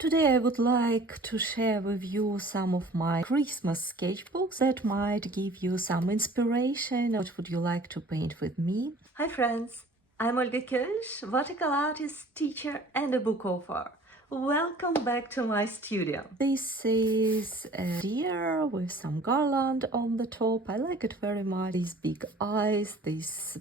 Today I would like to share with you some of my Christmas sketchbooks that might give you some inspiration. What would you like to paint with me? Hi friends, I'm Olga Koelsch, watercolor artist, teacher and a book author. Welcome back to my studio. This is a deer with some garland on the top. I like it very much. These big eyes, this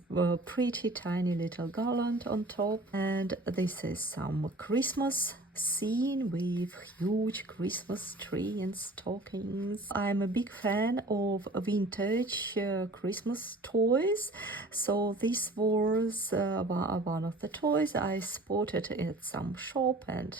pretty tiny little garland on top. And this is some Christmas scene with huge Christmas tree and stockings. I'm a big fan of vintage Christmas toys, so this was one of the toys I spotted at some shop and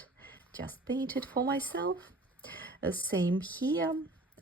just painted for myself. Same here.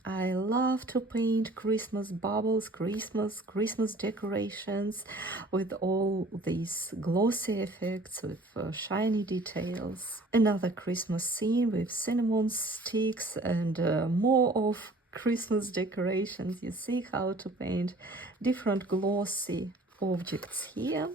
I love to paint Christmas bubbles, Christmas decorations with all these glossy effects, with shiny details. Another Christmas scene with cinnamon sticks and more of Christmas decorations. You see how to paint different glossy objects here.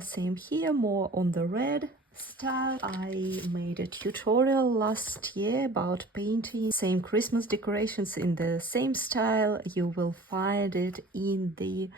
Same here, more on the red style. I made a tutorial last year about painting same Christmas decorations in the same style. You will find it in the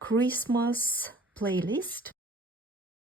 Christmas playlist.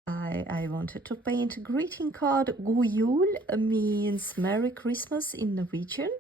I wanted to paint a greeting card. God Jul means Merry Christmas in Norwegian.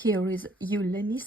Here is Yulen,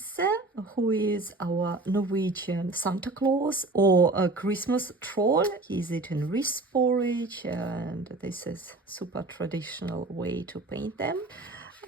who is our Norwegian Santa Claus or a Christmas troll. He's eating rice porridge, and this is super traditional way to paint them.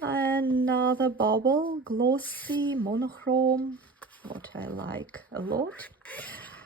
Another bubble, glossy, monochrome, what I like a lot.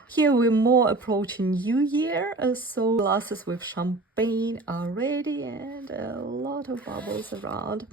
Here we're more approaching New Year, so glasses with champagne are ready and a lot of bubbles around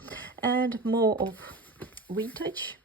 and more of vintage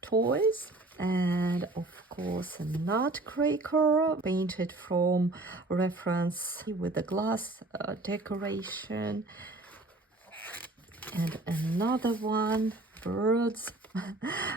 toys, and of course a nutcracker painted from reference with the glass decoration, and another one, birds.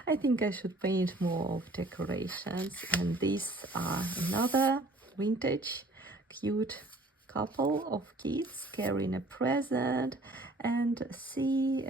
I think I should paint more of decorations, and these are another vintage cute couple of kids carrying a present. And see,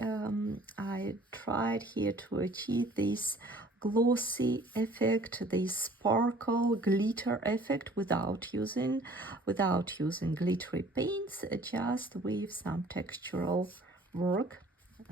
I tried here to achieve this glossy effect, this sparkle glitter effect without using glittery paints, just with some textural work.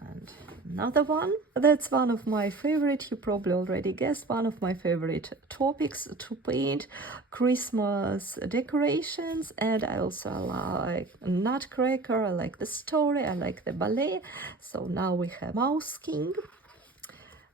And another one, that's one of my favorite, you probably already guessed, one of my favorite topics to paint, Christmas decorations. And I also like nutcracker, I like the story, I like the ballet. So now we have Mouse King,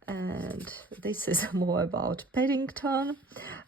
and this is more about Paddington,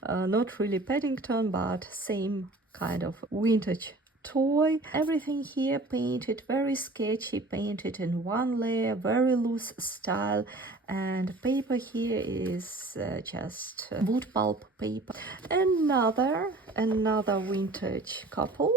not really Paddington, but same kind of vintage toy. Everything here painted very sketchy, painted in one layer, very loose style, and paper here is just wood pulp paper. Another vintage couple,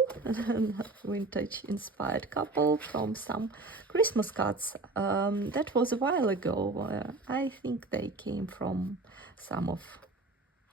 vintage inspired couple from some Christmas cards. That was a while ago. I think they came from some of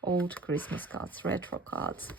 old Christmas cards, retro cards.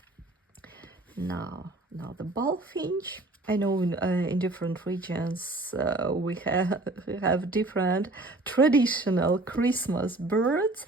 Now the bullfinch. I know in different regions we have different traditional Christmas birds.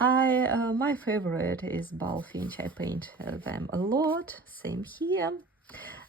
My favorite is bullfinch. I paint them a lot. Same here.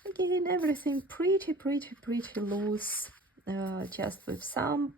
Again, everything pretty loose, just with some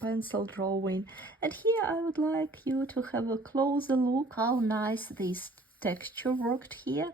pencil drawing. And here I would like you to have a closer look how nice this texture worked here.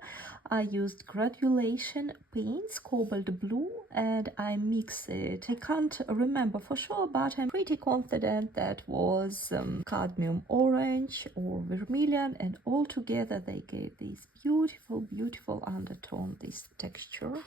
I used granulation paints, cobalt blue, and I mix it. I can't remember for sure, but I'm pretty confident that was cadmium orange or vermilion, and all together they gave this beautiful undertone, this texture.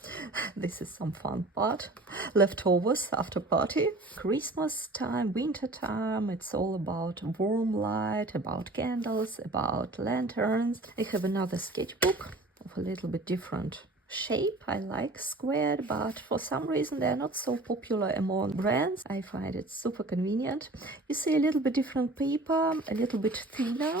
This is some fun part. Leftovers after party. Christmas time, winter time, it's all about warm light, about candles, about lanterns. I have another sketchbook of a little bit different shape. I like squared, but for some reason they're not so popular among brands. I find it super convenient. You see a little bit different paper, a little bit thinner,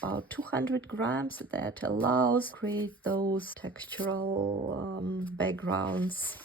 about 200 grams, that allows create those textural backgrounds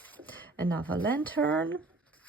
Another lantern.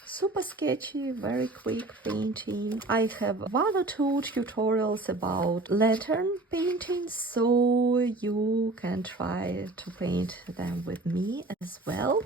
Super sketchy, very quick painting. I have 1 or 2 tutorials about lantern painting, so you can try to paint them with me as well.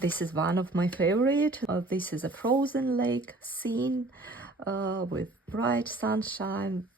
This is one of my favorite. This is a frozen lake scene with bright sunshine,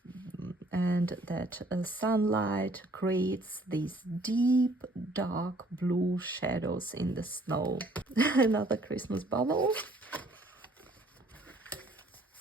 and that sunlight creates these deep dark blue shadows in the snow. Another Christmas bubble.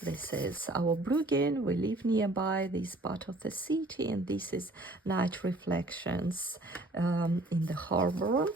This is our Bruggen. We live nearby this part of the city, and this is night reflections in the harbor.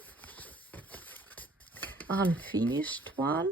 Unfinished one.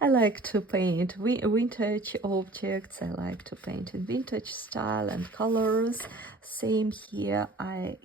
I like to paint vintage objects. I like to paint in vintage style and colors. Same here. I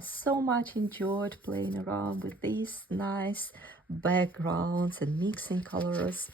so much enjoyed playing around with these nice backgrounds and mixing colors.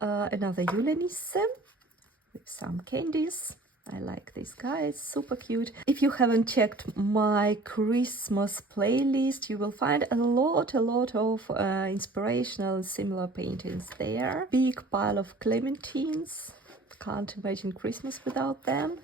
Another Yulen with some candies. I like this guy, it's super cute. If you haven't checked my Christmas playlist, you will find a lot of inspirational similar paintings there. Big pile of clementines. Can't imagine Christmas without them.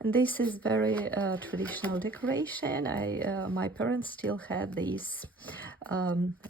And this is very traditional decoration. My parents still have these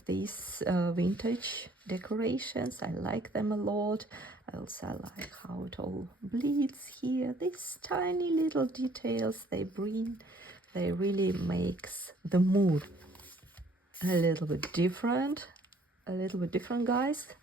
vintage decorations. I like them a lot. I also like how it all bleeds here. These tiny little details they bring, they really makes the mood a little bit different, guys.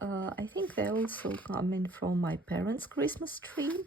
I think they also coming from my parents' Christmas tree.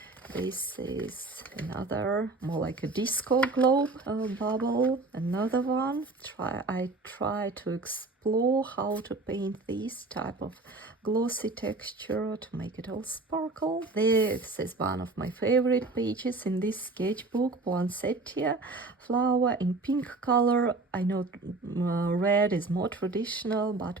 This is another, more like a disco globe bubble. Another one. I try to explore how to paint this type of glossy texture to make it all sparkle. This is one of my favorite pages in this sketchbook, poinsettia flower in pink color. I know red is more traditional, but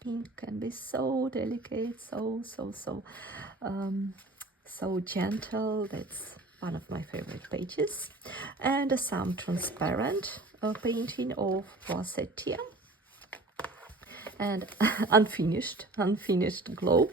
pink can be so delicate, so gentle. That's one of my favorite pages. And some transparent painting of poinsettia and unfinished globe.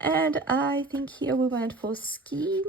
And I think here we went for skiing,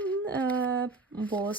was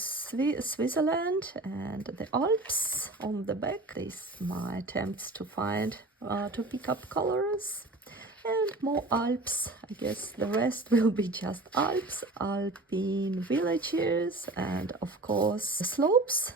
Switzerland and the Alps on the back. These my attempts to find to pick up colors. And more Alps. I guess the rest will be just Alps, Alpine villages, and of course the slopes.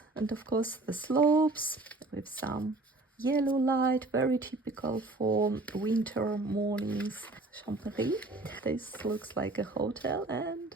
With some yellow light, very typical for winter mornings. Champéry. This looks like a hotel, and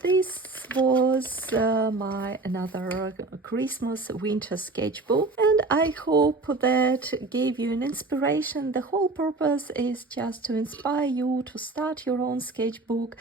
this was my another Christmas winter sketchbook, and I hope that gave you an inspiration. The whole purpose is just to inspire you to start your own sketchbook.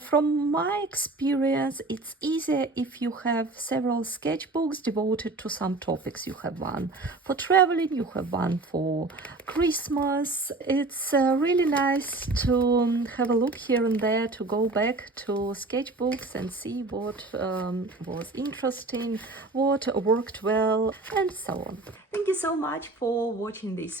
From my experience, it's easier if you have several sketchbooks devoted to some topics. You have one for traveling, you have one for Christmas. It's really nice to have a look here and there, to go back to sketchbooks and see what was interesting, what worked well, and so on. Thank you so much for watching this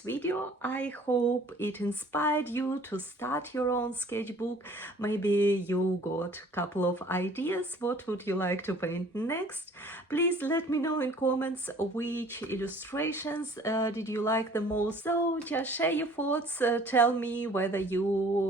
video. I hope it inspired you to start your own sketchbook. Maybe you got a couple of ideas. What would you like to paint next? Please let me know in comments which illustrations did you like the most. So just share your thoughts. Tell me whether you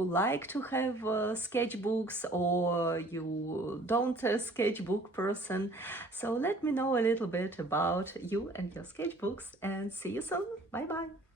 like to have sketchbooks or you don't a sketchbook person. So let me know a little bit about you and your sketchbooks, and see you soon. Bye bye.